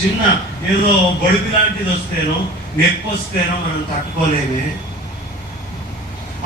చిన్న ఏదో బొడిపి లాంటిది వస్తేనో నొప్పి వస్తేనో మనం తట్టుకోలేమే.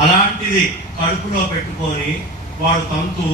అలాంటిది కడుపులో పెట్టుకొని వాడు తంతు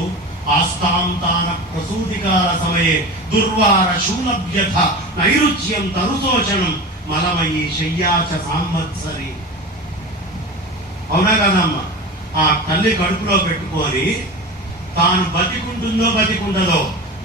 ఆస్తాంతాన ప్రసూతికాల సమయే దుర్వార శూలభ్యథ నైరుచ్యం తరుశోషణం మలమయి శయ్యాచ సాంవత్సరి. అవునా కదమ్మా? ఆ తల్లి కడుపులో పెట్టుకొని తాను బతికుంటుందో బతికుండదో,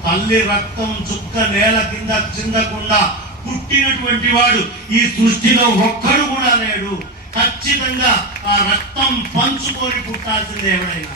తల్లి రక్తం చుక్క నేల కింద చిందకుండా పుట్టినటువంటి వాడు ఈ సృష్టిలో ఒక్కడు కూడా లేడు. ఖచ్చితంగా ఆ రక్తం పంచుకొని పుట్టాల్సింది. ఎవడైనా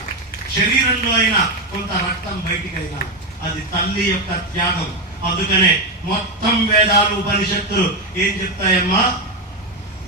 శరీరంలో అయినా కొంత రక్తం బయటికైనా అది తల్లి యొక్క త్యాగం. అందుకనే మొత్తం వేదాలు ఉపనిషత్తులు ఏం చెప్తాయమ్మా?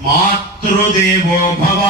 మాతృదేవో భవ.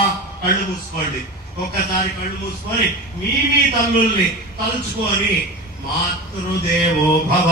కళ్ళు మూసుకోండి, ఒక్కసారి కళ్ళు మూసుకొని మీ తల్లుల్ని తలుచుకొని మాతృదేవో భవ.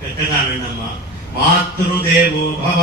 పెట్టగానండమ్మా, మాతృదేవో భవ.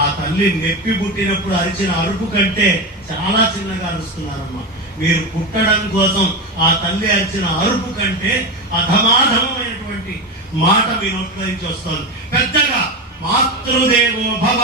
ఆ తల్లి నొప్పి పుట్టినప్పుడు అరిచిన అరుపు కంటే చాలా చిన్నగా అరుస్తున్నారమ్మా. మీరు పుట్టడం కోసం ఆ తల్లి అరిచిన అరుపు కంటే అధమాధమైనటువంటి మాట మీ నోట్లో నుంచి వస్తుంది. పెద్దగా మాతృదేవో భవ.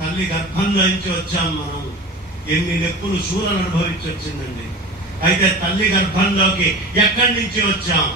తల్లి గర్భంలో నుంచి వచ్చాం మనం. ఎన్ని నొప్పులు శూలను అనుభవించి వచ్చిందండి. అయితే తల్లి గర్భంలోకి ఎక్కడి నుంచి వచ్చాం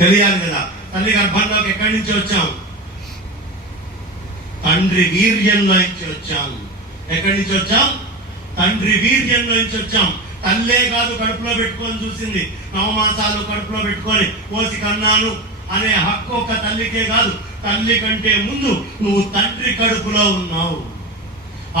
తెలియాలి కదా. తల్లి గర్భంలోకి ఎక్కడి నుంచి వచ్చాం? తండ్రి వీర్యంలో నుంచి వచ్చాం. ఎక్కడి నుంచి వచ్చాం? తండ్రి వీర్యంలో నుంచి వచ్చాం. తల్లే కాదు కడుపులో పెట్టుకొని చూసింది. నవమాసాలు కడుపులో పెట్టుకొని పోసి కన్నాను అనే హక్కు ఒక తల్లికే కాదు, తల్లి కంటే ముందు నువ్వు తండ్రి కడుపులో ఉన్నావు.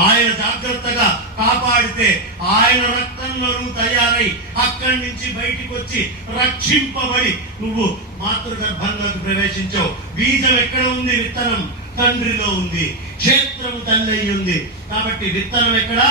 ఆయన జాగ్రత్తగా కాపాడితే ఆయన రక్తంలో నువ్వు తయారై అక్కడి నుంచి బయటికి వచ్చి రక్షింపబడి నువ్వు మాతృగర్భంలోకి ప్రవేశించావు. బీజం ఎక్కడ ఉంది? విత్తనం తండ్రిలో ఉంది. క్షేత్రం తల్లి అయి ఉంది. కాబట్టి విత్తనం ఎక్కడ?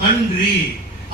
తండ్రి.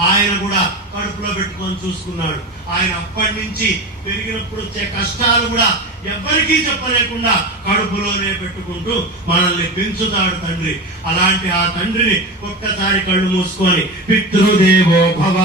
ఆయన కూడా కడుపులో పెట్టుకొని చూసుకున్నాడు. ఆయన అప్పటి నుంచి పెరిగినప్పుడు వచ్చే కష్టాలు కూడా ఎవ్వరికీ చెప్పలేకుండా కడుపులోనే పెట్టుకుంటూ మనల్ని పెంచుతాడు తండ్రి. అలాంటి ఆ తండ్రిని ఒక్కసారి కళ్ళు మూసుకొని పితృదేవో భవ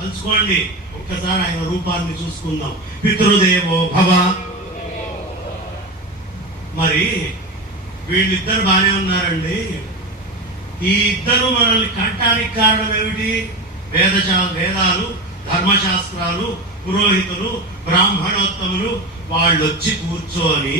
అలుచుకోండి. ఒక్కసారి ఆయన రూపాన్ని చూసుకుందాం. పితృదేవో భవ. మరి వీళ్ళిద్దరు బానే ఉన్నారండి. ఈ ఇద్దరు మనల్ని కంటానికి కారణం ఏమిటి? వేదాలు, ధర్మశాస్త్రాలు, పురోహితులు, బ్రాహ్మణోత్తములు వాళ్ళు వచ్చి కూర్చొని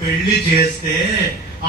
పెళ్లి చేస్తే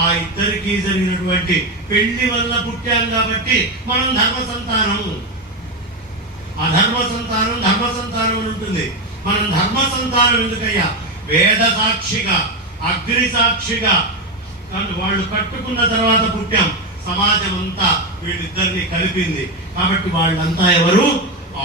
ఆ ఇద్దరికి జరిగినటువంటి పెళ్లి వల్ల పుట్టాం కాబట్టి మనం ధర్మ సంతానం. అధర్మ సంతానం ధర్మ సంతానం అని ఉంటుంది. మనం ధర్మ సంతానం ఎందుకయ్యా? వేద సాక్షిగా, అగ్ని సాక్షిగా వాళ్ళు కట్టుకున్న తర్వాత పుట్టాం. సమాజం అంతా వీళ్ళిద్దరిని కలిపింది. కాబట్టి వాళ్ళంతా ఎవరు?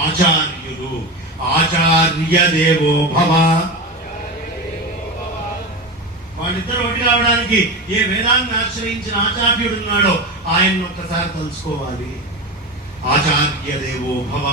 ఆచార్యులు. ఆచార్య దేవో భవ. వాళ్ళిద్దరు ఒకటి కావడానికి ఏ వేదాన్ని ఆశ్రయించిన ఆచార్యుడు ఉన్నాడో ఆయన్ని ఒక్కసారి తెలుసుకోవాలి. ఆచార్య దేవో భవ.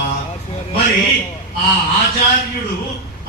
మరి ఆ ఆచార్యుడు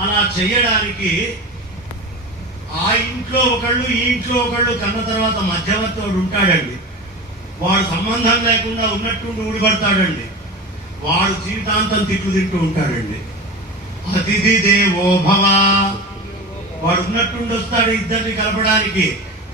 అలా చేయడానికి ఆ ఇంట్లో ఒకళ్ళు ఈ ఇంట్లో ఒకళ్ళు కన్న తర్వాత మధ్యవర్తి వాడు ఉంటాడండి. వాడు సంబంధం లేకుండా ఉన్నట్టుండి ఊడిపడతాడండి. వాడు జీవితాంతం తిట్లు తింటూ ఉంటాడండి. అతిథి దేవో భవ. వాడు ఉన్నట్టుండి వస్తాడు ఇద్దరిని కలపడానికి.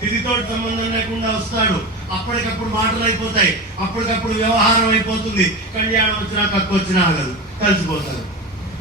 తిథితోటి సంబంధం లేకుండా వస్తాడు. అప్పటికప్పుడు మాటలు అయిపోతాయి, అప్పటికప్పుడు వ్యవహారం అయిపోతుంది. కళ్యాణం వచ్చినా కక్కు వచ్చినా ఆగదు, కలిసిపోతారు.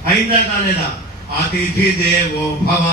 అయిందా కాలేదా? అతిథి దేవో భవ.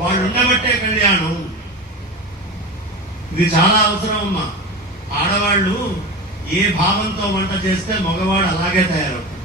వాళ్ళు ఉండబట్టే కళ్యాణం. ఇది చాలా అవసరం అమ్మా. ఆడవాళ్ళు ఏ భావంతో వంట చేస్తే మగవాడు అలాగే తయారవుతాడు.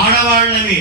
ఆడవాళ్ళని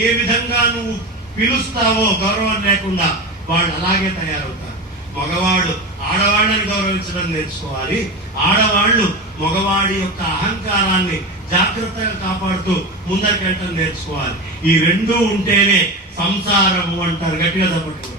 ఏ విధంగా నువ్వు పిలుస్తావో గౌరవం లేకుండా వాళ్ళు అలాగే తయారవుతారు. మగవాడు ఆడవాళ్ళని గౌరవించడం నేర్చుకోవాలి. ఆడవాళ్ళు మగవాడి యొక్క అహంకారాన్ని జాగ్రత్తగా కాపాడుతూ ముందరికెళ్ళటం నేర్చుకోవాలి. ఈ రెండూ ఉంటేనే సంసారము అంటారు. గట్టిగా తప్పట్టు.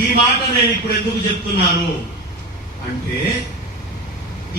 ఈ మాట నేను ఇప్పుడు ఎందుకు చెప్తున్నాను అంటే,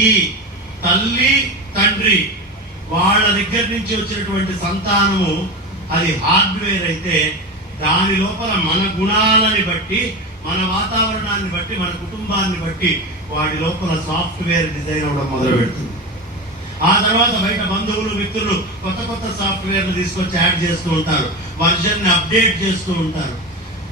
ఈ తల్లి తండ్రి వాళ్ళ దగ్గర నుంచి వచ్చినటువంటి సంతానము అది హార్డ్వేర్ అయితే దాని లోపల మన గుణాలని బట్టి మన వాతావరణాన్ని బట్టి, మన కుటుంబాన్ని బట్టి వాడి లోపల సాఫ్ట్వేర్ డిజైన్ అవ్వడం మొదలు పెడుతుంది. ఆ తర్వాత బయట బంధువులు, మిత్రులు కొత్త కొత్త సాఫ్ట్వేర్లు తీసుకొచ్చి యాడ్ చేస్తూ ఉంటారు, వర్జన్ని అప్డేట్ చేస్తూ ఉంటారు.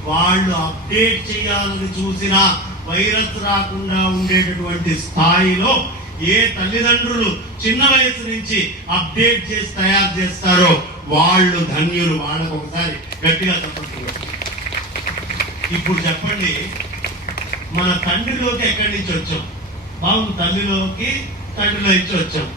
వాళ్ళు అప్డేట్ చేయాలని చూసినా వైరస్ రాకుండా ఉండేటటువంటి స్థాయిలో ఏ తల్లిదండ్రులు చిన్న వయసు నుంచి అప్డేట్ చేసి తయారు చేస్తారో వాళ్ళు ధన్యులు. వాళ్ళకు ఒకసారి గట్టిగా తప్పట్టు. ఇప్పుడు చెప్పండి, మన తండ్రిలోకి ఎక్కడి నుంచి వచ్చాం? బాబు, తల్లిలోకి తండ్రిలో నుంచి వచ్చాం.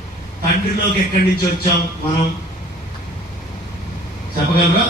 తండ్రిలోకి ఎక్కడి నుంచి వచ్చాం మనం చెప్పగలరా?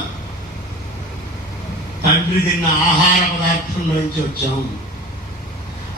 తండ్రి తిన్న ఆహార పదార్థంలో నుంచి వచ్చాం.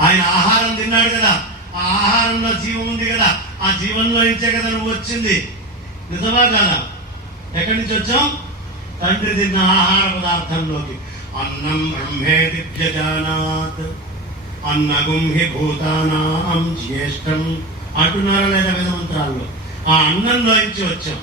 ఆయన ఆహారం తిన్నాడు కదా, ఆ ఆహారంలో జీవం ఉంది కదా, ఆ జీవంలో నుంచే కదా నువ్వు వచ్చింది. నిజమా కాదా? ఎక్కడి నుంచి వచ్చాం? తండ్రి తిన్న ఆహార పదార్థంలోకి. అన్నం బ్రహ్మేతి వ్యజానాత్ అన్నగుం హి భూతానాం జ్యేష్ఠం అంటున్నారా లేదా వేద మంత్రాల్లో? ఆ అన్నంలో నుంచి వచ్చాం.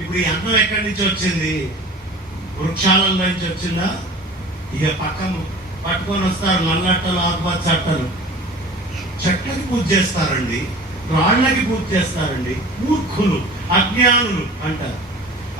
ఇప్పుడు ఈ అన్నం ఎక్కడి నుంచి వచ్చింది? వృక్షాలలో నుంచి వచ్చిందా? ఇక పక్కన పట్టుకొని వస్తారు నల్లట్టలు, ఆకుపచ్చ అట్టలు. చెట్లకి పూజ చేస్తారండి, రాళ్ళకి పూజ చేస్తారండి. మూర్ఖులు, అజ్ఞానులు అంటారు.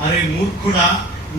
అరే మూర్ఖుడా,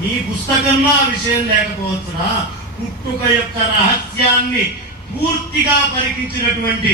నీ పుస్తకంలో ఆ విషయం లేకపోవచ్చురా. పుట్టుక యొక్క రహస్యాన్ని పూర్తిగా పరికించినటువంటి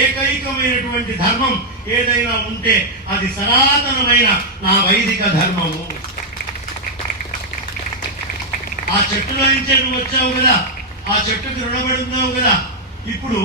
ఏకైకమైనటువంటి ధర్మం ఏదైనా ఉంటే అది సనాతనమైన నా వైదిక ధర్మము. ఆ చెట్టులో నుంచే నువ్వు వచ్చావు కదా, ఆ చెట్టుకి రుణపడుతున్నావు కదా. ఇప్పుడు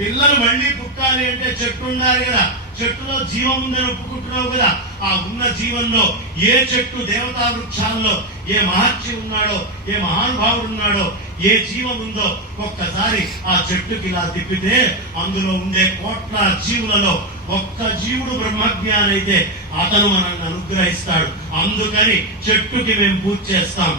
పిల్లలు మళ్ళీ పుట్టాలి అంటే చెట్టు ఉండాలి కదా, చెట్టులో జీవం ఉందని ఒప్పుకుంటున్నావు కదా. ఆ ఉన్న జీవంలో ఏ చెట్టు, దేవతా వృక్షాల్లో ఏ మహర్షి ఉన్నాడో, ఏ మహానుభావుడు ఉన్నాడో, ఏ జీవం ఉందో ఒక్కసారి ఆ చెట్టుకి ఇలా తిప్పితే అందులో ఉండే కోట్ల జీవులలో ఒక్క జీవుడు బ్రహ్మజ్ఞాని అయితే అతను మనల్ని అనుగ్రహిస్తాడు. అందుకని చెట్టుకి మేము పూజ చేస్తాం.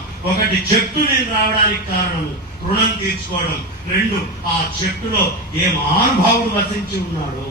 ఒకటి, చెట్టు నేను రావడానికి కారణం రుణం తీర్చుకోవడం. రెండు, ఆ చెట్టులో ఏ మహానుభావుడు వసించి ఉన్నాడో.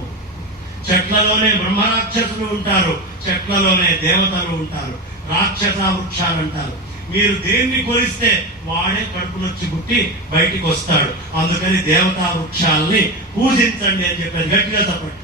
చెట్లలోనే బ్రహ్మరాక్షసులు ఉంటారు, చెట్లలోనే దేవతలు ఉంటారు. రాక్షస వృక్షాలు అంటారు. మీరు దేన్ని కొలిస్తే వాడే కడుపునొచ్చి పుట్టి బయటికి వస్తాడు. అందుకని దేవతా వృక్షాలని పూజించండి అని చెప్పారు. గట్టిగా చెప్పండి.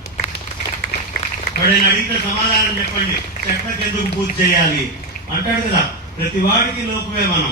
ఎవడైనా అడిగితే సమాధానం చెప్పండి. చెట్లకు ఎందుకు పూజ చేయాలి అంటాడు కదా. ప్రతి వాడికి లోపమే. మనం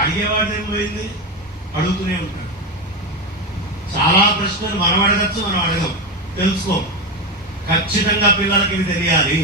అడిగేవాడిని ఏం పోయింది, అడుగుతూనే ఉంటాడు. చాలా ప్రశ్నలు మనం అడగచ్చు, మనం అడగం, తెలుసుకోం. ఖచ్చితంగా పిల్లలకి ఇవి తెలియాలి.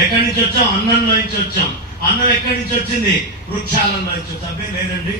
ఎక్కడి నుంచి వచ్చాం? అన్నంలో నుంచి వచ్చాం. అన్నం ఎక్కడి నుంచి వచ్చింది? వృక్షాలలో నుంచి వచ్చాం. అబ్బే లేదండి,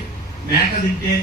మేక తింటే,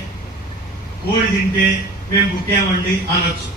కోడి తింటే మేము పుట్టామండి అనొచ్చు.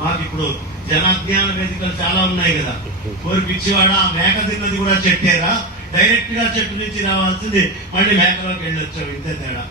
మాకు ఇప్పుడు జనాజ్ఞాన వేదికలు చాలా ఉన్నాయి కదా. కోరి పిచ్చివాడ, ఆ మేక తిన్నది కూడా చెట్టేరా, డైరెక్ట్ గా చెట్టు నుంచి రావాల్సింది మళ్ళీ మేకలోకి వెళ్ళొచ్చావు. ఇంతే తేడా.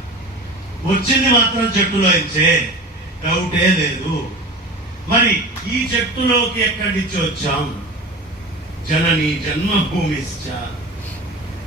వచ్చింది మాత్రం చెట్టులో ఇచ్చే, డౌటే లేదు. మరి ఈ చెట్టులోకి ఎక్కడి నుంచి వచ్చాం? జనని జన్మభూమిశ్చ,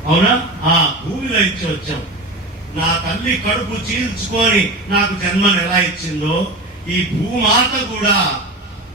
అవునా? ఆ భూమిలో నుంచి వచ్చాం. నా తల్లి కడుపు చీల్చుకొని నాకు జన్మను ఎలా ఇచ్చిందో, ఈ భూమాత కూడా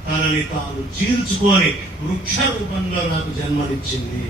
తనని తాను చీల్చుకొని వృక్ష రూపంలో నాకు జన్మనిచ్చింది.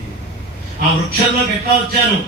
ఆ వృక్షంలోకి ఎట్లా వచ్చాను?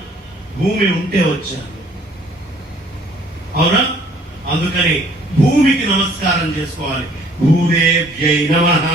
భూమి ఉంటే వచ్చాను, అవునా? అందుకని భూమికి నమస్కారం చేసుకోవాలి. భూదేవ్యై నమః.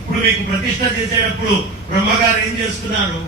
ఇప్పుడు మీకు ప్రతిష్ట చేసేటప్పుడు బ్రహ్మగారు ఏం చేస్తున్నారు?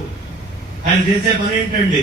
ఆయన చేసే పని ఏంటండి?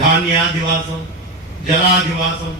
ధాన్యాధివాసం, జలాధివాసం,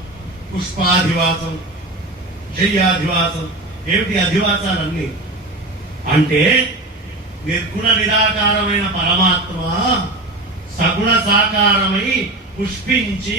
పుష్పాధివాసం, శయ్యాధివాసం. ఏమిటి అధివాసాలన్నీ అంటే? నిర్గుణ నిరాకారమైన పరమాత్మ సగుణ సాకారమై పుష్పించి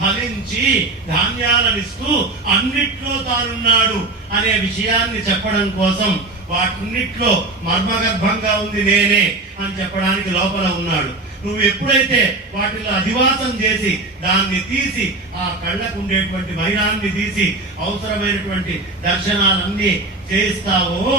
ఫలించి ధాన్యాలనిస్తూ అన్నిట్లో తానున్నాడు అనే విషయాన్ని చెప్పడం కోసం వాటిన్నిట్లో మర్మగర్భంగా ఉంది నేనే అని చెప్పడానికి లోపల ఉన్నాడు. నువ్వు ఎప్పుడైతే వాటిలో అధివాసం చేసి దాన్ని తీసి ఆ కళ్ళకు ఉండేటువంటి మైనాన్ని తీసి అవసరమైనటువంటి దర్శనాలన్నీ చేయిస్తావో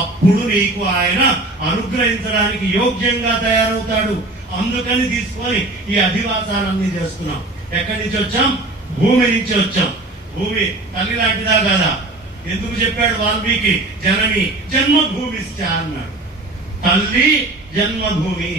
అప్పుడు నీకు ఆయన అనుగ్రహించడానికి యోగ్యంగా తయారవుతాడు. అందుకని తీసుకొని ఈ అధివాసాలన్నీ చేస్తున్నాం. ఎక్కడి నుంచి వచ్చాం? భూమి నుంచి వచ్చాం. భూమి తల్లి లాంటిదా కాదా? ఎందుకు చెప్పాడు వాల్మీకి? జనని జన్మభూమిశ్చ అన్నాడు. తల్లి జన్మభూమి.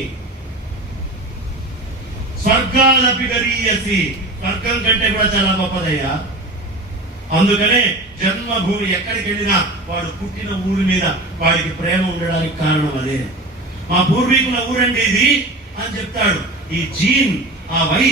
స్వర్గాలపి గరీయసి స్వర్గం కంటే కూడా చాలా గొప్పదయ్యా. అందుకనే జన్మభూమి ఎక్కడికి వెళ్ళినా వాడు పుట్టిన ఊరి మీద వాడికి ప్రేమ ఉండడానికి కారణం అదే. మా పూర్వీకుల ఊరండి ఇది అని చెప్తాడు. ఈ జీన్, ఆ వై,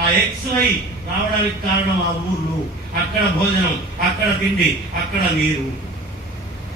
ఆ XY రావడానికి కారణం ఆ ఊర్లు, అక్కడ భోజనం, అక్కడ తిండి, అక్కడ నీరు.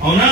అవునా?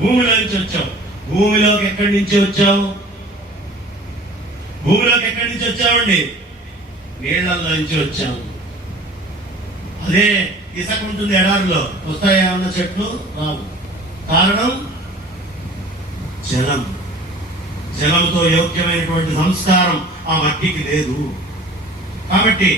భూమిలో నుంచి వచ్చావు. భూమిలోకి ఎక్కడి నుంచి వచ్చావు? భూమిలోకి ఎక్కడి నుంచి వచ్చావండి? నీళ్లలో నుంచి వచ్చాము. అదే ఇసుక ఉంటుంది ఎడారిలో, వస్తాయేమన్నా చెట్లు? రావు. కారణం జలం. జలంతో యోగ్యమైనటువంటి సంస్కారం ఆ మట్టికి లేదు. కాబట్టి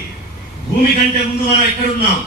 భూమి కంటే ముందు మనం ఎక్కడున్నాం?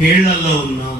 నీళ్లలో ఉన్నాం.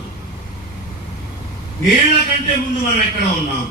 నీళ్ల కంటే ముందు మనం ఎక్కడ ఉన్నాం?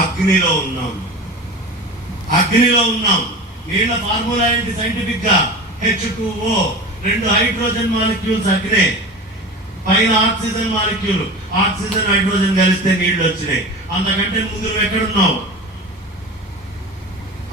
అగ్నిలో ఉన్నాం. అగ్నిలో ఉన్నాం. నీళ్ల ఫార్ములా ఏంటి సైంటిఫిక్ గా? H2O, 2 హైడ్రోజన్ మాలిక్యూల్స్ అగ్నే, పైన ఆక్సిజన్ మాలిక్యూల్, ఆక్సిజన్ హైడ్రోజన్ కలిస్తే నీళ్లు వచ్చినాయి. అంతకంటే ముందు నువ్వు ఎక్కడున్నావు?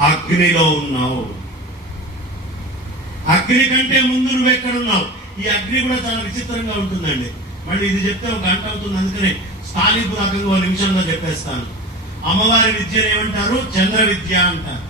అగ్నిలో ఉన్నావు. అగ్ని కంటే ముందు నువ్వు ఎక్కడున్నావు? ఈ అగ్ని కూడా చాలా విచిత్రంగా ఉంటుందండి. మళ్ళీ ఇది చెప్తే ఒక గంట అవుతుంది, అందుకని స్థానికు రకంగా 1 నిమిషంలో చెప్పేస్తాను. అమ్మవారి విద్యను ఏమంటారు? చంద్ర విద్య అంటారు.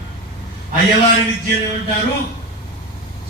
అయ్యవారి విద్యను ఏమంటారు?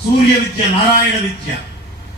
సూర్య విద్య, నారాయణ విద్య,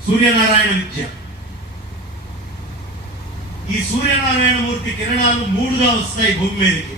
సూర్యనారాయణ విద్య. ఈ సూర్యనారాయణ మూర్తి కిరణాలు 3గా వస్తాయి భూమి మీదకి.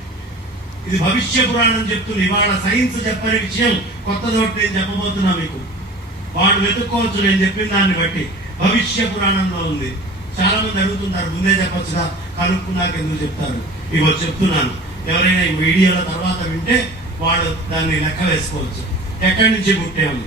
ఇది భవిష్య పురాణం చెప్తుంది. ఇవాళ సైన్స్ చెప్పని విషయం కొత్తదోటి నేను చెప్పబోతున్నా మీకు. వాడు వెతుక్కోవచ్చు నేను చెప్పిన దాన్ని బట్టి. భవిష్య పురాణంలో ఉంది. చాలా మంది అడుగుతుంటారు, ముందే చెప్పొచ్చుగా, కనుక్కున్నాక ఎందుకు చెప్తారు? ఇగో చెప్తున్నాను. ఎవరైనా ఈ వీడియోల తర్వాత వింటే వాడు దాన్ని లెక్క వేసుకోవచ్చు. ఎక్కడి నుంచి పుట్టాము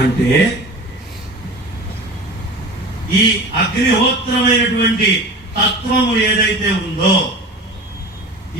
అంటే, ఈ అగ్నిహోత్రమైనటువంటి తత్వము ఏదైతే ఉందో,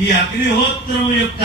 ఈ అగ్నిహోత్రము యొక్క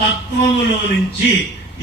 తత్వములో నుంచి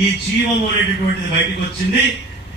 ఈ జీవము అనేటటువంటిది బయటకు వచ్చింది.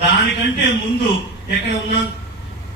దానికంటే ముందు ఎక్కడ ఉన్నాం?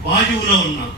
వాయువులో ఉన్నాం.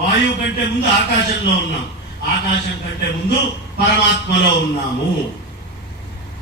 వాయువు కంటే ముందు ఆకాశంలో ఉన్నాం. ఆకాశం కంటే ముందు పరమాత్మలో ఉన్నాము.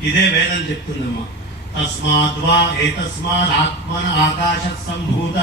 ఇదే వేదం చెప్తుందమ్మా. తస్మాద్వా ఏతస్మాత్ ఆత్మన ఆకాశ సంభూత,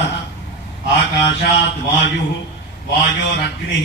ఆకాశాత్ వాయు, వాయోరగ్ని,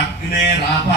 అగ్నేరాప,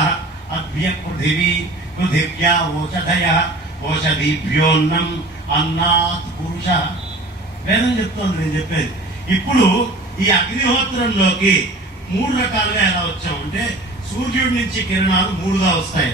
అద్భ్య పృథివీ, పృథివ్యా ఓషధయ, ఓషధీభ్యోన్నం, అన్నాత్ పురుష. వేదం చెప్తోంది, నేను చెప్పేది. ఇప్పుడు ఈ అగ్నిహోత్రంలోకి 3 రకాలుగా ఎలా వచ్చామంటే, సూర్యుడి నుంచి కిరణాలు 3గా వస్తాయి.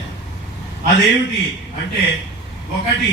అదేమిటి అంటే, ఒకటి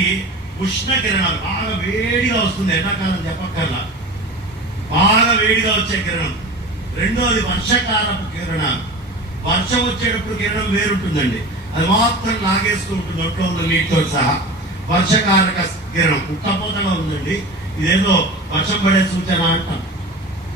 ఉష్ణ కిరణాలు, బాగా వేడిగా వస్తుంది, ఎండాకాలం చెప్పక్కర్లా, బాగా వేడిగా వచ్చే కిరణం. రెండోది వర్షకాలపు కిరణాలు. వర్షం వచ్చేటప్పుడు కిరణం వేరుంటుందండి, అది మాత్రం లాగేస్తూ ఉంటుంది ఒంట్లో ఉన్న నీటితో సహా. వర్షకారక కిరణం ఉక్కపోతగా ఉందండి, ఇదేదో వర్షం పడే సూచన అంటాం,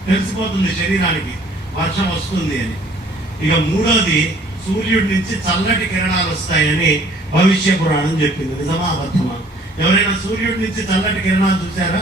తెలిసిపోతుంది శరీరానికి వర్షం వస్తుంది అని. ఇక మూడోది సూర్యుడి నుంచి చల్లటి కిరణాలు వస్తాయని భవిష్య పురాణం చెప్పింది. నిజమా అబద్ధమా? ఎవరైనా సూర్యుడి నుంచి చల్లటి కిరణాలు చూసారా?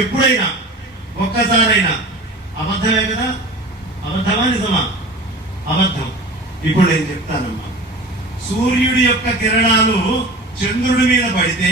ఎప్పుడైనా ఒక్కసారైనా? అబద్ధమే కదా. అబద్ధమా నిజమా? అబద్ధం. ఇప్పుడు నేను చెప్తానమ్మా. సూర్యుడి యొక్క కిరణాలు చంద్రుడి మీద పడితే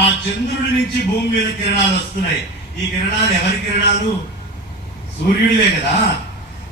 ఆ చంద్రుడి నుంచి భూమి మీద కిరణాలు వస్తున్నాయి. ఈ కిరణాలు ఎవరి కిరణాలు? సూర్యుడివే కదా.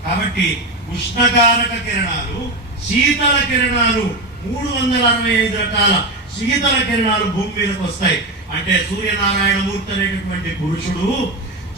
కాబట్టి ఉష్ణకారక కిరణాలు, శీతల కిరణాలు, 365 రకాల శీతల కిరణాలు భూమి మీదకి వస్తాయి. అంటే సూర్యనారాయణ మూర్తి అనేటటువంటి పురుషుడు,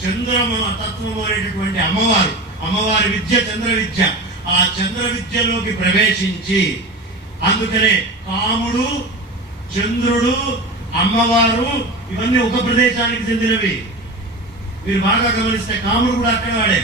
చంద్రమ తత్వము అనేటటువంటి అమ్మవారు, అమ్మవారి విద్య చంద్ర విద్య, ఆ చంద్ర విద్యలోకి ప్రవేశించి, అందుకనే కాముడు, చంద్రుడు, అమ్మవారు ఇవన్నీ ఒక ప్రదేశానికి చెందినవి. మీరు బాగా గమనిస్తే కాముడు కూడా అక్కడ వాడే.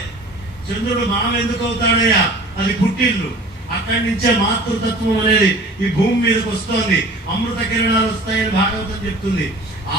చంద్రుడు మామ ఎందుకు అవుతాడయ్యా? అది పుట్టిల్లు. అక్కడి నుంచే మాతృతత్వం అనేది ఈ భూమి మీదకి వస్తోంది. అమృత కిరణాలు వస్తాయని భాగవతం చెప్తుంది.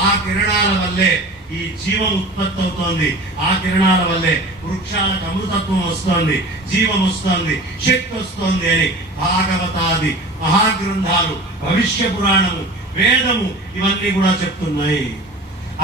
ఆ కిరణాల వల్లే ఈ జీవం ఉత్పత్తి అవుతోంది. ఆ కిరణాల వల్లే వృక్షాలకు అమృతత్వం వస్తోంది, జీవం వస్తోంది, శక్తి వస్తోంది అని భాగవతాది మహాగ్రంథాలు, భవిష్య పురాణము, వేదము ఇవన్నీ కూడా చెప్తున్నాయి.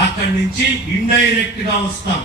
అక్కడి నుంచి ఇండైరెక్ట్ గా వస్తాం.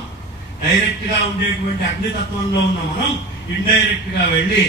డైరెక్ట్ గా ఉండేటువంటి అగ్నితత్వంలో ఉన్న మనం ఇండైరెక్ట్ గా వెళ్ళి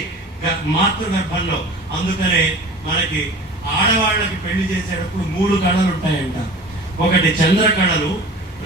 మాతృగర్భంలో. అందుకనే మనకి ఆడవాళ్ళకి పెళ్లి చేసేటప్పుడు 3 కళలు ఉంటాయంట. ఒకటి చంద్ర కళలు,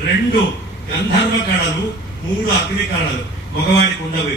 2 గంధర్వ కళలు, 3 అగ్ని కళలు. మగవాడికి ఉండవు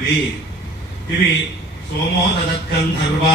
ఇవి సోమో తదత్గంధర్వా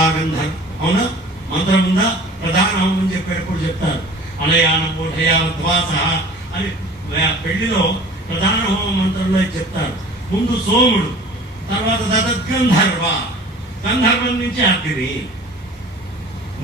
అవునా? మంత్రం ఉందా? ప్రధాన హోమం చెప్పేటప్పుడు చెప్తారు అనయానమూఢయాధ్వాస అని. పెళ్లిలో ప్రధాన హోమ మంత్రంలో చెప్తారు. ముందు సోముడు, తర్వాత తదత్గంధర్వ, గంధర్వం నుంచి అగ్ని.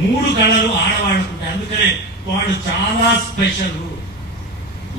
3 కళలు ఆడవాళ్ళకు ఉంటాయి. అందుకనే వాడు చాలా స్పెషల్.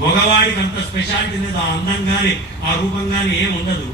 మగవాడికి అంత స్పెషాలిటీ లేదు. ఆ అందం కానీ ఆ రూపం కానీ ఏమి ఉండదు.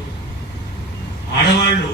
ఆడవాళ్ళు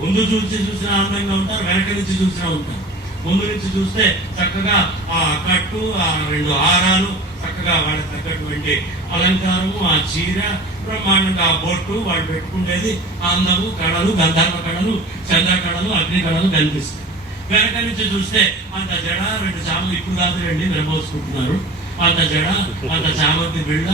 ముందు చూసినా అందంగా ఉంటారు, వెనక నుంచి చూసినా ఉంటారు. ముందు నుంచి చూస్తే చక్కగా ఆ కట్టు, ఆ 2 హారాలు, చక్కగా వాళ్ళకి తగ్గటువంటి అలంకారము, ఆ చీర, బ్రహ్మాండంగా ఆ బొట్టు, వాళ్ళు పెట్టుకునేది అందము, కళలు, గంధర్వ కళలు, చంద్ర కళలు, అగ్ని కళలు కనిపిస్తాయి. వెనక నుంచి చూస్తే అంత జడ, 2 చామలు, ఇప్పుడు కాదు రండి విరమోసుకుంటున్నారు, అంత జడ, అంత చామంతి బిళ్ళ,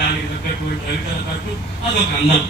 దానికి తగ్గటువంటి రవికల కట్టు, అదొక అందం.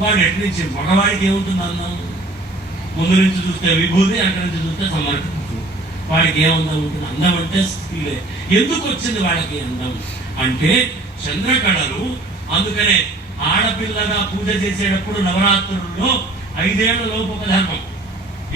వాడు ఎటు నుంచి మగవాడికి ఏముంటుంది అందం? ముందు నుంచి చూస్తే విభూతి, అక్కడి నుంచి చూస్తే సమర్థం. వాడికి ఏమందం ఉంటుంది? అందం అంటే స్త్రీలే. ఎందుకు వచ్చింది వాళ్ళకి అందం అంటే చంద్రకళలు. అందుకనే ఆడపిల్లగా పూజ చేసేటప్పుడు నవరాత్రుల్లో 5 ఏళ్లలోపు ఒక ధర్మం,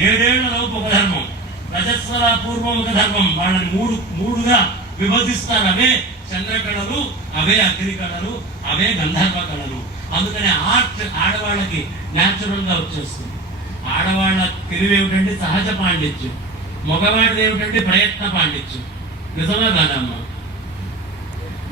7 ఏళ్లలోపు ఒక ధర్మం, రజస్వర పూర్వం ఒక ధర్మం. వాళ్ళని మూడుగా విభజిస్తారు. అవే చంద్రకళలు, అవే అగ్ని కళలు, అవే గంధర్వ కళలు. అందుకనే ఆర్ట్ ఆడవాళ్ళకి న్యాచురల్ గా వచ్చేస్తుంది. ఆడవాళ్ళ తెలివి ఏమిటంటే సహజ పాండిత్యం, మగవాడిది ఏమిటంటే ప్రయత్న పాండిత్యం. నిజమా కాదమ్మా?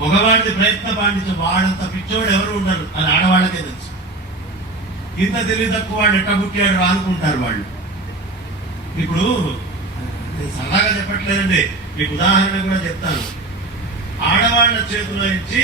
మగవాడిది ప్రయత్న పాండిత్యం. వాడంత పిచ్చోడు ఎవరు ఉండరు, అది ఆడవాళ్ళకే తెలుసు. ఇంత తెలివి తక్కువ వాడు ఎట్ట పుట్టాడు అనుకుంటారు వాళ్ళు. ఇప్పుడు నేను సరదాగా చెప్పట్లేదండి, మీకు ఉదాహరణ కూడా చెప్తాను. ఆడవాళ్ళ చేతిలో ఇచ్చి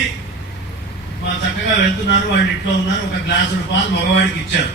మా చక్కగా వెళ్తున్నారు, వాళ్ళు ఇంట్లో ఉన్నారు, ఒక గ్లాసుడు పాలు మగవాడికి ఇచ్చారు.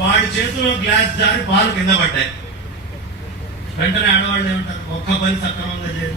వాడి చేతిలో గ్లాస్ జారి పాలు కింద పడ్డాయి. వెంటనే ఆడవాళ్ళు ఏమంటారు? ఒక్క పని సక్రమంగా చేయరు,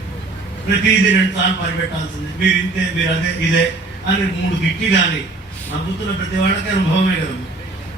ప్రతిదీ 2 సార్లు పరిపెట్టాల్సింది, మీరు ఇంతే, మీరు అదే, ఇదే అని 3 గిట్టి. కానీ నవ్వుతున్న ప్రతి వాళ్ళకి అనుభవమే కదా.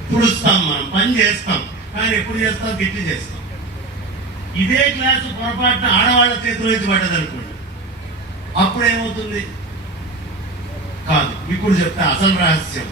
పుడుస్తాం, మనం పని చేస్తాం, కానీ ఎప్పుడు చేస్తాం? గిట్టి చేస్తాం. ఇదే గ్లాసు పొరపాటున ఆడవాళ్ళ చేతిలో నుంచి పడ్డదనుకోండి, అప్పుడేమవుతుంది? కాదు, ఇప్పుడు చెప్తే అసలు రహస్యం.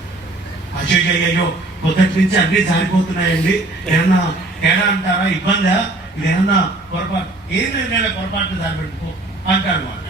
అయ్యో పొద్దుటి నుంచి అన్ని జారిపోతున్నాయండి, ఏమన్నా తేడా అంటారా? ఇబ్బందా? ఇది ఏమన్నా పొరపాటు? ఏం లేదు, పొరపాటు జారిపెట్టుకో అంటాడు వాడు.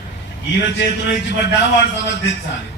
ఈమె చేతిలో ఇచ్చి పడ్డా వాడు సమర్థించాలి,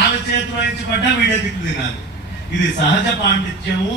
ఆమె చేతిలో ఇచ్చి పడ్డా వీడే తిట్లు తినాలి. ఇది సహజ పాండిత్యము,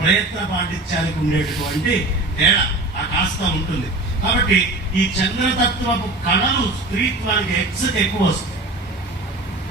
ప్రయత్న పాండిత్యానికి ఉండేటటువంటి తేడా ఆ కాస్త ఉంటుంది. కాబట్టి ఈ చంద్రతత్వపు కళలు స్త్రీత్వానికి ఎక్స్కి ఎక్కువ వస్తుంది.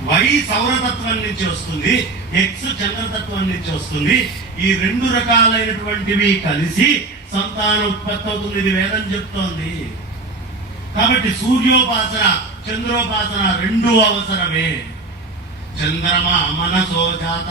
వై సౌరతత్వం నుంచి వస్తుంది, ఎక్స్ చంద్రతత్వం నుంచి వస్తుంది. ఈ 2 రకాలైనటువంటివి కలిసి సంతాన ఉత్పత్తి అవుతుంది. ఇది వేదం చెప్తోంది. కాబట్టి సూర్యోపాసన, చంద్రోపాసన 2 అవసరమే. చంద్రమా మనసో జాత.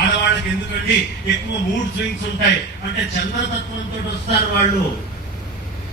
ఆడవాళ్ళకి ఎందుకండి ఎక్కువ మూడ్ స్వింగ్స్ ఉంటాయి అంటే చంద్రతత్వంతో వస్తారు వాళ్ళు.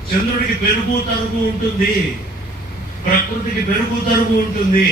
చంద్రుడికి పెరుగు తరుగు ఉంటుంది, ప్రకృతికి పెరుగు తరుగు ఉంటుంది.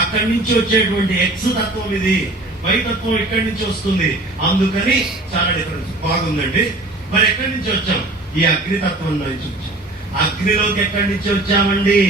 అక్కడి నుంచి వచ్చేటువంటి ఎక్స్ తత్వం ఇది, వై తత్వం ఇక్కడి నుంచి వస్తుంది. అందుకని చాలా డిఫరెన్స్. బాగుందండి. మరి ఎక్కడి నుంచి వచ్చాం? ఈ అగ్నితత్వంలో నుంచి వచ్చాం. అగ్నిలోకి ఎక్కడి నుంచి వచ్చామండి?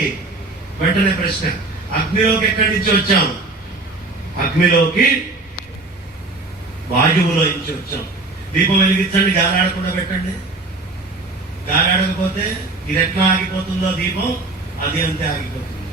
వెంటనే ప్రశ్న, అగ్నిలోకి ఎక్కడి నుంచి వచ్చాం? అగ్నిలోకి వాయువులో నుంచి వచ్చాం. దీపం వెలిగించండి, గాలి ఆడకుండా పెట్టండి. గాలి ఆడకపోతే ఇది ఎట్లా ఆగిపోతుందో దీపం, అది అంతే ఆగిపోతుంది,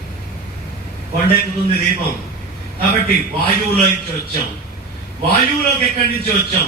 కొండెక్కుతుంది దీపం. కాబట్టి వాయువులో నుంచి వచ్చాం. వాయువులోకి ఎక్కడి నుంచి వచ్చాం?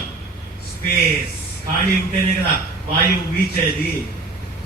స్పేస్. ఖాళీ ఉంటేనే కదా వాయువు వీచేది.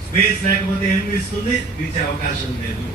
స్పేస్ లేకపోతే ఏం వీస్తుంది? వీచే అవకాశం లేదు.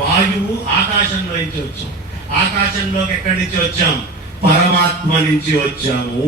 వాయువు ఆకాశంలో నుంచి వచ్చాం. ఆకాశంలోకి ఎక్కడి నుంచి వచ్చాం? పరమాత్మ నుంచి వచ్చాము.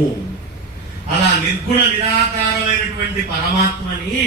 అలా నిర్గుణ నిరాకారమైనటువంటి పరమాత్మని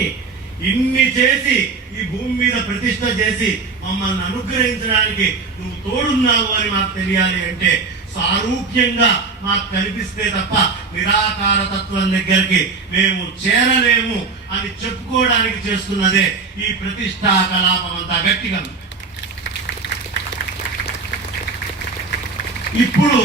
ఇన్ని చేసి ఈ భూమి మీద ప్రతిష్ట చేసి మమ్మల్ని అనుగ్రహించడానికి నువ్వు తోడున్నావు అని మాకు తెలియాలి అంటే సారూప్యంగా మాకు కనిపిస్తే తప్ప నిరాకార తత్వం దగ్గరికి మేము చేరలేము అని చెప్పుకోవడానికి చేస్తున్నదే ఈ ప్రతిష్టా కలాపం అంతా. గట్టిగా ఇప్పుడు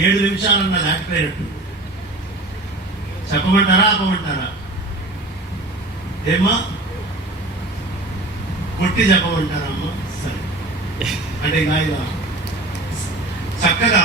7 నిమిషాలన్నా దాటిపోయినట్టు. చెప్పమంటారా ఆపమంటారా? ఏమ్మా కొట్టి చెప్పమంటారా అమ్మా? సరే అంటే ఇలా చక్కగా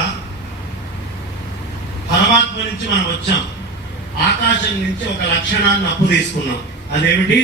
పరమాత్మ నుంచి మనం వచ్చాం. ఆకాశం నుంచి ఒక లక్షణాన్ని అప్పు తీసుకున్నాం. అదేమిటి?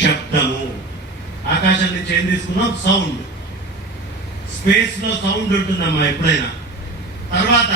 శబ్దము. ఆకాశం నుంచి ఏం తీసుకున్నాం? సౌండ్. స్పేస్ లో సౌండ్ ఉంటుందమ్మా ఎప్పుడైనా. తర్వాత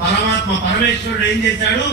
పరమాత్మ పరమేశ్వరుడు ఏం చేశాడు?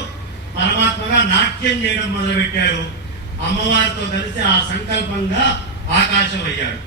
పరమాత్మగా నాట్యం చేయడం మొదలుపెట్టాడు. అమ్మవారితో కలిసి ఆ సంకల్పంగా ఆకాశం అయ్యాడు.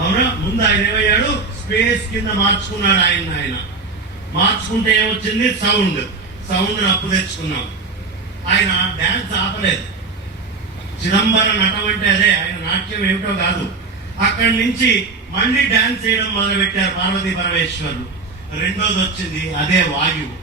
అవునా? ముందు ఆయన ఏమయ్యాడు? స్పేస్ కింద మార్చుకున్నాడు. ఆయన మార్చుకుంటే ఏమొచ్చింది? సౌండ్. సౌండ్ అప్పు తెచ్చుకున్నాం. ఆయన డాన్స్ ఆపలేదు. చిదంబర నటం అంటే అదే, ఆయన నాట్యం ఏమిటో కాదు. అక్కడి నుంచి మళ్ళీ డాన్స్ చేయడం మొదలుపెట్టారు పార్వతీ పరమేశ్వరులు. రెండోది వచ్చింది, అదే వాయువు.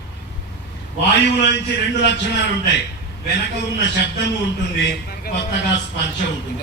వాయువులో నుంచి రెండు లక్షణాలు ఉంటాయి. వెనక ఉన్న శబ్దము ఉంటుంది, కొత్తగా స్పర్శ ఉంటుంది.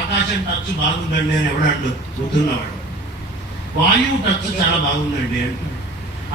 ఆకాశం టచ్ బాగుందండి అని ఎవడంటు కూతున్నవాడు. వాయువు టచ్ చాలా బాగుందండి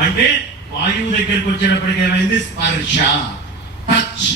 అంటే వాయువు దగ్గరికి వచ్చేటప్పటికి ఏమైంది? స్పర్శ, టచ్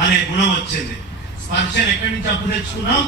అనే గుణం వచ్చింది. స్పర్శను ఎక్కడి నుంచి అప్పు తెచ్చుకున్నాం?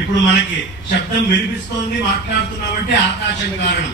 ఇప్పుడు మనకి శబ్దం వినిపిస్తోంది, మాట్లాడుతున్నామంటే ఆకాశం కారణం.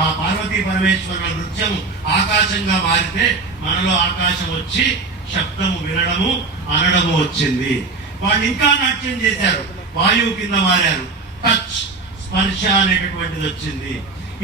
ఆ పార్వతీ పరమేశ్వరుల నృత్యం ఆకాశంగా మారితే మనలో ఆకాశం వచ్చి శబ్దము వినడము అనడము వచ్చింది. వాళ్ళు ఇంకా నాట్యం చేశారు, వాయువు కింద మారారు. టచ్, స్పర్శ అనేటటువంటిది వచ్చింది.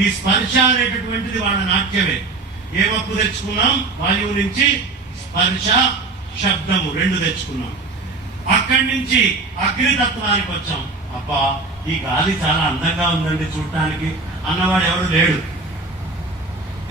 ఈ స్పర్శ అనేటటువంటిది వాళ్ళ నాట్యమే. ఏమప్పు తెచ్చుకున్నాం? వాయువు నుంచి స్పర్శ, శబ్దము రెండు తెచ్చుకున్నాం. అక్కడి నుంచి అగ్నితత్వానికి వచ్చాం. అబ్బా, ఈ గాలి చాలా అందంగా ఉందండి చూడటానికి అన్నవాడు ఎవడు లేడు.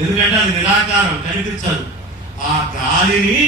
ఎందుకంటే అది నిరాకారం, కనిపించదు. ఆ గాలిని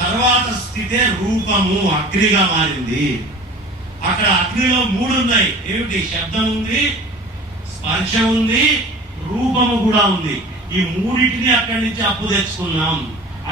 తర్వాత స్థితే రూపము, అగ్నిగా మారింది. అక్కడ అగ్నిలో మూడు ఉన్నాయి. ఏమిటి? శబ్దం ఉంది, స్పర్శ ఉంది, రూపము కూడా ఉంది. ఈ మూడింటిని అక్కడి నుంచి అప్పు తెచ్చుకున్నాం.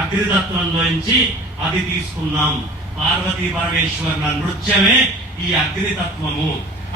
అగ్నితత్వంలో నుంచి అది తీసుకున్నాం. పార్వతీ పరమేశ్వరుల నృత్యమే ఈ అగ్నితత్వము.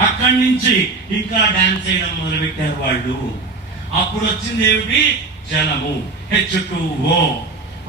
అక్కడి నుంచి ఇంకా డాన్స్ చేయడం మొదలుపెట్టారు వాళ్ళు. అప్పుడు వచ్చింది ఏమిటి? జలము, H2O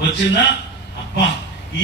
వచ్చిందా? అబ్బా,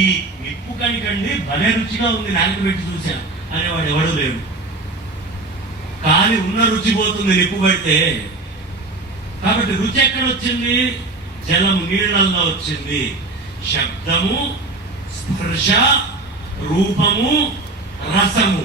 ఈ నిప్పు కనికండి భలే రుచిగా ఉంది, నాలుక పెట్టి చూశాను అనేవాడు ఎవడు లేడు. కానీ ఉన్న రుచి పోతుంది నిప్పు పెడితే. కాబట్టి రుచి ఎక్కడ వచ్చింది? జలము, నీళ్లలో వచ్చింది. శబ్దము, స్పర్శ, రూపము, రసము.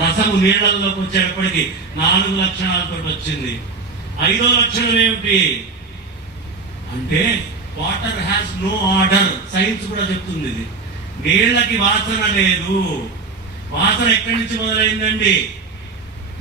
రసము నీళ్లలోకి వచ్చేటప్పటికి 4 లక్షణాలతో వచ్చింది. 5వ లక్షణం ఏమిటి అంటే water has no order. Science కూడా చెప్తుంది ఇది. నీళ్లకి వాసన లేదు. వాసన ఎక్కడి నుంచి మొదలైందండి?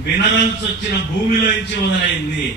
మినరల్స్ వచ్చిన భూమిలో నుంచి మొదలైంది.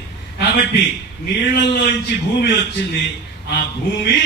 కాబట్టి నీళ్లలో నుంచి భూమి వచ్చింది. ఆ భూమి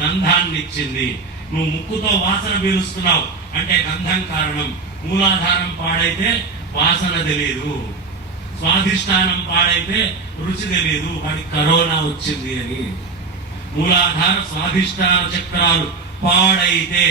గంధాన్ని ఇచ్చింది. నువ్వు ముక్కుతో వాసన పీలుస్తున్నావు అంటే గంధం కారణం. మూలాధారం పాడైతే వాసన తెలియదు, స్వాధిష్టానం పాడైతే రుచి తెలియదు. వాడికి కరోనా వచ్చింది అని. మూలాధార స్వాధిష్టాన చక్రాలు పాడైతే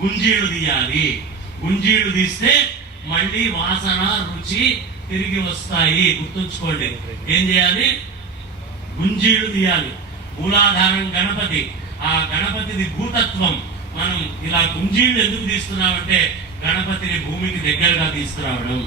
గుంజీళ్లు తీయాలి. గుంజీళ్లు తీస్తే మళ్ళీ వాసన, రుచి తిరిగి వస్తాయి. గుర్తుంచుకోండి. ఏం చేయాలి? గుంజీళ్లు తీయాలి. మూలాధారం గణపతి. ఆ గణపతిది భూతత్వం. మనం ఇలా గుంజీళ్లు ఎందుకు తీస్తున్నామంటే గణపతిని భూమికి దగ్గరగా తీసుకురావడం,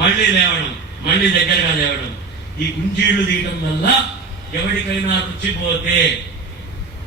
మళ్ళీ లేవడం, మళ్ళీ దగ్గరగా లేవడం. ఈ గుంజీళ్లు తీయటం వల్ల ఎవరికైనా రుచిపోతే,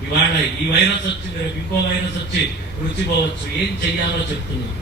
ఇవాళ ఈ వైరస్ వచ్చింది, రేపు ఇంకో వైరస్ వచ్చి రుచిపోవచ్చు. ఏం చెయ్యాలో చెప్తున్నాను.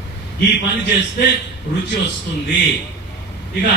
ఈ పని చేస్తే రుచి వస్తుంది. ఇక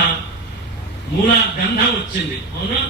మూల గంధం వచ్చింది. అవునా?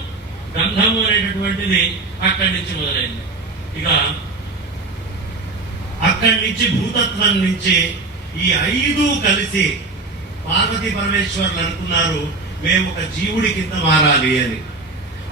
గంధము అనేటటువంటిది అక్కడి నుంచి మొదలైంది. ఇక అక్కడి నుంచి భూతత్వం నుంచి ఈ 5 కలిసి పార్వతీ పరమేశ్వరులు అనుకున్నారు మేము ఒక జీవుడి కింద మారాలి అని.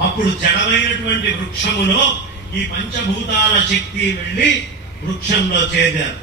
అప్పుడు జడమైనటువంటి వృక్షములో ఈ పంచభూతాల శక్తి వెళ్ళి వృక్షంలో చేరారు.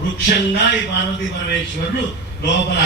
వృక్షంగా ఈ పార్వతీ పరమేశ్వరులు లోపల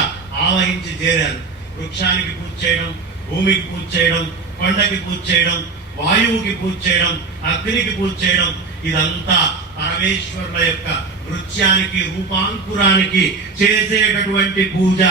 ఆవహించి చేరారు. వృక్షానికి పూజ చేయడం, భూమికి పూజ చేయడం, కొండకి పూజ చేయడం, వాయువుకి పూజ చేయడం, అగ్నికి పూజ చేయడం, ఇదంతా పరమేశ్వరుల యొక్క నృత్యానికి, రూపాంకురానికి చేసేటటువంటి పూజ.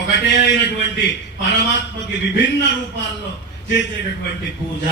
ఒకటే అయినటువంటి పరమాత్మకి విభిన్న రూపాల్లో చేసేటటువంటి పూజ.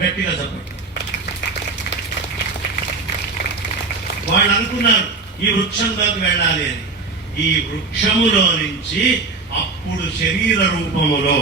గట్టిగా చెప్పండి. వాళ్ళు అనుకున్నారు ఈ వృక్షంలోకి వెళ్ళాలి అని. ఈ వృక్షములో నుంచి అప్పుడు శరీర రూపములో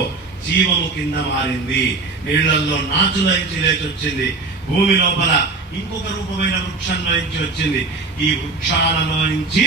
జీవము కింద మారింది. నీళ్లలో నాచులోంచి లేచి వచ్చింది. భూమి లోపల ఇంకొక రూపమైన వృక్షంలో నుంచి వచ్చింది. ఈ వృక్షాలలో నుంచి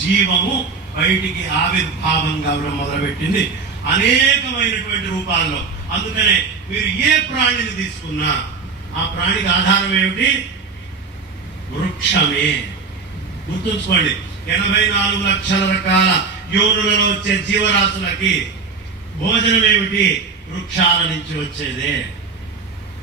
జీవము బయటికి ఆవిర్భావం కావడం మొదలుపెట్టింది అనేకమైనటువంటి రూపాల్లో. అందుకనే మీరు ఏ ప్రాణిని తీసుకున్నా ఆ ప్రాణికి ఆధారం ఏమిటి? వృక్షమే. గుర్తుంచుకోండి, 84 లక్షల రకాల యోనులలో వచ్చే జీవరాశులకి భోజనం ఏమిటి? వృక్షాల నుంచి వచ్చేదే.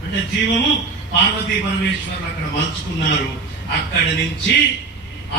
అంటే జీవము పార్వతీ పరమేశ్వరులు అక్కడ మలుచుకున్నారు. అక్కడి నుంచి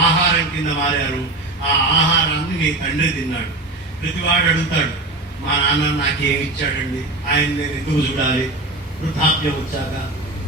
ఆహారం కింద మారారు. ఆ ఆహారాన్ని నీ తండ్రి తిన్నాడు. ప్రతివాడు అడుగుతాడు, మా నాన్న నాకేమి ఇచ్చాడండి, ఆయన నేను ఎందుకు చూడాలి? వృద్ధాప్యం వచ్చాక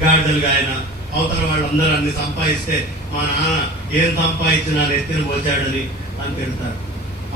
గాడిదలుగా ఆయన అవతల వాళ్ళందరూ అన్ని సంపాదిస్తే మా నాన్న ఏం సంపాదించినా ఎత్తిన పోచాడని అని తిడతారు.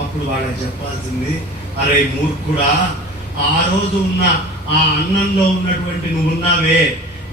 అప్పుడు వాళ్ళకి చెప్పాల్సింది, అరే మూర్ఖుడా, ఆ రోజు ఉన్న ఆ అన్నంలో ఉన్నటువంటి నువ్వున్నావే,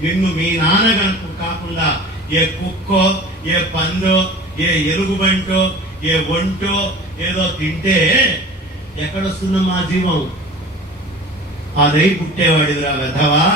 నిన్ను మీ నాన్న కనుక కాకుండా ఏ కుక్కో, ఏ పందో, ఏ ఎలుగుబంటో, ఏ ఒంటో ఏదో తింటే ఎక్కడొస్తున్నా మా జీవం? అదై పుట్టేవాడిదిరా వెధవా.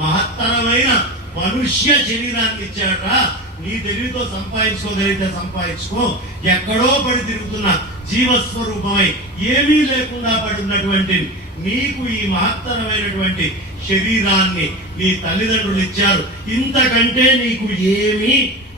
మహత్తరమైన మనుష్య శరీరాన్ని ఇచ్చాడ్రా. నీ తెలివితో సంపాదించుకోగలిగితే సంపాదించుకో. ఎక్కడో పడి తిరుగుతున్న జీవస్వరూపమై ఏమీ లేకుండా పడినటువంటి నీకు ఈ మహత్తరమైనటువంటి శరీరాన్ని నీ తల్లిదండ్రులు ఇచ్చారు. ఇంతకంటే నీకు ఏమీ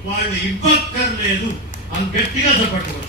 వాళ్ళు ఇవ్వక్కర్లేదు అని గట్టిగా చెప్పట్టుకోవచ్చు.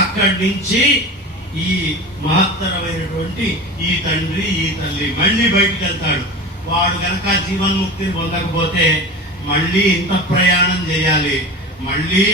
అక్కడి నుంచి ఈ మహత్తరమైనటువంటి ఈ తండ్రి ఈ తల్లి మళ్ళీ బయటికి వెళ్తాడు. వాడు కనుక జీవన్ముక్తిని పొందకపోతే మళ్ళీ ఇంత ప్రయాణం చేయాలి. మళ్ళీ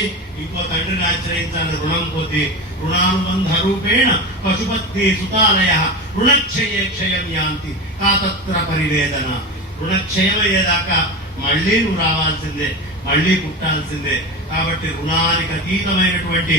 ఇంకో తండ్రిని ఆశ్రయించాలి. రుణం కొద్ది రుణానుబంధ రూపేణ పశుపత్ని సుతాలయ రుణక్షయే క్షయం యాంతి కాతత్ర పరివేదన. రుణక్షయం అయ్యేదాకా మళ్ళీ నువ్వు రావాల్సిందే, మళ్ళీ పుట్టాల్సిందే. కాబట్టి రుణానికి అతీతమైనటువంటి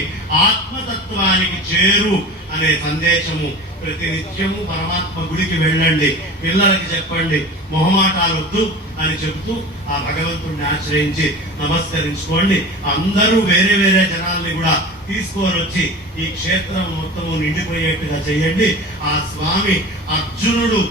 ఆత్మతత్వానికి చేరు అనే సందేశము ప్రతినిత్యము పరమాత్మ గుడికి వెళ్ళండి, పిల్లలకి చెప్పండి, మొహమాటాలొద్దు అని చెబుతూ ఆ భగవంతుడిని ఆశ్రయించి నమస్కరించుకోండి. అందరూ వేరే వేరే జనాల్ని కూడా తీసుకొని వచ్చి ఈ క్షేత్రం మొత్తము నిండిపోయేట్టుగా చేయండి. ఆ స్వామి అర్జునుడు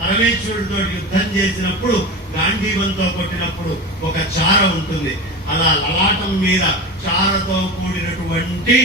పరమేశ్వరుడితో యుద్ధం చేసినప్పుడు గాంధీవంతో కొట్టినప్పుడు ఒక చార ఉంటుంది. అలా లలాటం మీద చారతో కూడినటువంటి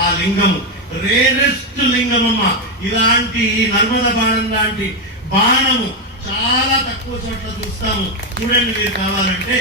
ఆ లింగము రేరెస్ట్ లింగమమ్మ. ఇలాంటి నర్మద బాణం లాంటి బాణము చాలా తక్కువ చోట్ల చూస్తాము. చూడండి, మీరు కావాలంటే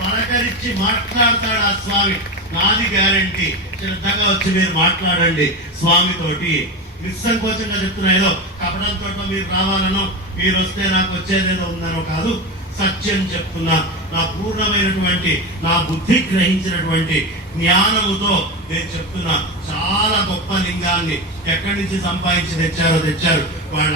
పలకరించి మాట్లాడతాడు ఆ స్వామి. నాది గ్యారంటీ. శ్రద్ధగా వచ్చి మీరు మాట్లాడండి స్వామితోటి. నిస్సంకోచంగా చెప్తున్నా, ఏదో కపడంతో మీరు రావాలనో మీరు వస్తే నాకు వచ్చేదేదో ఉందనో కాదు. సత్యం చెప్తున్నా. నా పూర్ణమైనటువంటి నా బుద్ధి గ్రహించినటువంటి జ్ఞానముతో నేను చెప్తున్నా. చాలా గొప్ప లింగాన్ని ఎక్కడి నుంచి సంపాదించి తెచ్చారు. వాళ్ళ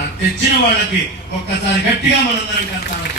తెచ్చిన వాళ్ళకి ఒక్కసారి గట్టిగా మనందరం కడతాను.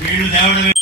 వీళ్ళు దేవడ